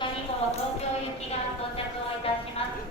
光号東京行きが到着をいたします。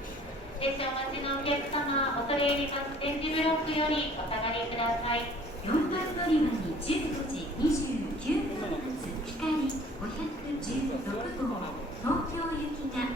列車お待ちのお客様、恐れ入ります点字ブロックよりお下がりください。4番乗り場に15時29分発光516号東京行きが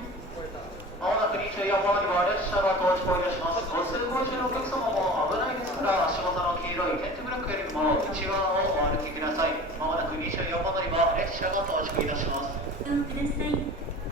まもなく24番乗り場列車が到着をいたします。ご通行中のお客様も危ないですから足元の黄色い点字ブロックよりも内側をお歩きください。まもなく24番乗り場列車が到着いたします。ご利用ください。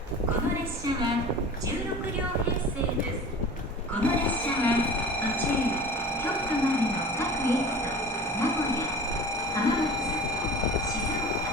この列車は16両編成です。この列車は途中京都までの各駅と名古屋、浜松、静岡、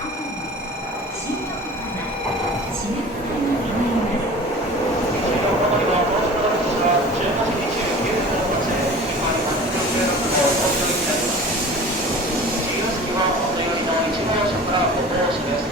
熱海、新横浜、品川に停まります。24番乗り場到着の列車は15時29分発光816号東京行きです。自由席は最寄りの1号車から5号車です。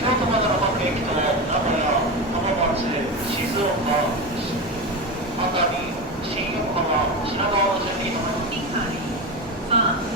京都までの各駅と名古屋、浜松、静岡、熱海、新横浜、品川の順に停まります。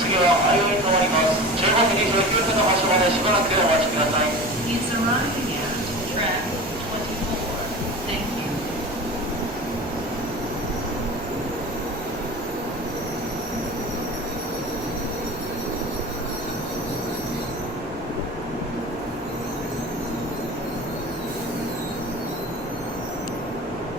次は相生に停まります。15時29分の発車までしばらくお待ちください。is arriving at track